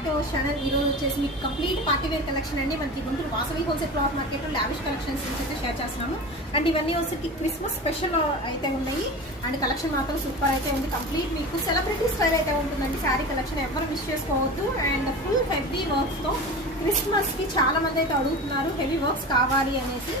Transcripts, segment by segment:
Back to our channel. ఈ రోజు వచ్చేసి మీకు కంప్లీట్ పార్టీ వేర్ కలెక్షన్ అండి. మనకి Guntur Vasavi wholesale cloth market lavish collections నుంచి అయితే షేర్ చేస్తున్నాము. అండ్ ఇవన్నీ వచ్చేసి క్రిస్మస్ స్పెషల్ అయితే ఉన్నాయి. అండ్ కలెక్షన్ మాత్రం సూపర్ అయితే ఉంది. కంప్లీట్ మీకు సెలబ్రిటీ స్టైల్ అయితే ఉంటుందండి. శారీ కలెక్షన్ ఎవరు మిస్ చేసుకోవద్దు. అండ్ ఫుల్ హెవీ వర్క్స్తో క్రిస్మస్కి చాలా మంది అయితే అడుగుతున్నారు హెవీ వర్క్స్ కావాలి అనేసి.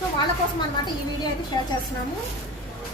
సో వాళ్ళ కోసం అనమాట ఈ వీడియో అయితే షేర్ చేస్తున్నాము.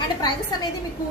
అండ్ ప్రైజెస్ అనేది మీకు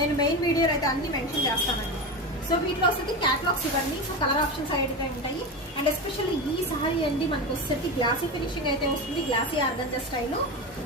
నేను మెయిన్ వీడియోలో అయితే అన్ని మెన్షన్ చేస్తానండి. సో వీటిలో వచ్చేసి క్యాటలాగ్స్ ఇవ్వండి. సో కలర్ ఆప్షన్స్ అయితే ఉంటాయి. అండ్ ఎస్పెషల్లీ ఈ సారీ అండి మనకు వచ్చేసరికి గ్లాసీ ఫినిషింగ్ అయితే వస్తుంది. గ్లాసీ ఆర్గంజా స్టైల్లో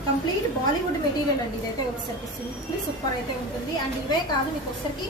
కంప్లీట్ బాలీవుడ్ మెటీరియల్ అండి. ఇదైతే వచ్చేసరికి సింప్లీ సూపర్ అయితే ఉంటుంది. అండ్ ఇవే కాదు మీకు వచ్చేసరికి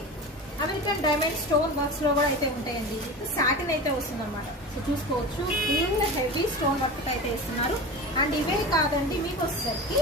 అమెరికన్ డైమండ్ స్టోన్ వర్క్స్ లో కూడా అయితే ఉంటాయండి. సాటిన్ అయితే వస్తుంది అనమాట. సో చూసుకోవచ్చు ఫుల్ హెవీ స్టోన్ వర్క్ అయితే ఇస్తున్నారు. అండ్ ఇవే కాదండి మీకు వచ్చేసరికి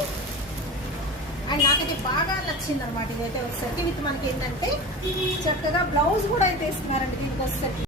అండ్ నాకైతే బాగా నచ్చింది అనమాట. ఇదైతే వచ్చేసరికి విత్ మనకి ఏంటంటే చక్కగా బ్లౌజ్ కూడా అయితే ఇస్తున్నారండి దీనికి వచ్చేసరికి.